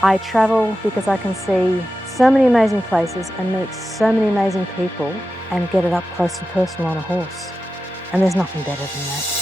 I travel because I can see so many amazing places and meet so many amazing people and get it up close and personal on a horse. And there's nothing better than that.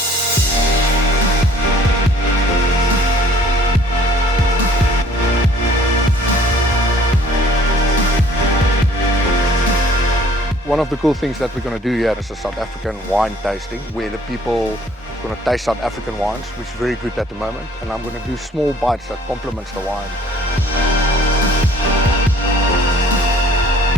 One of the cool things that we're going to do here is a South African wine tasting, where the people are going to taste South African wines, which is very good at the moment, and I'm going to do small bites that complements the wine.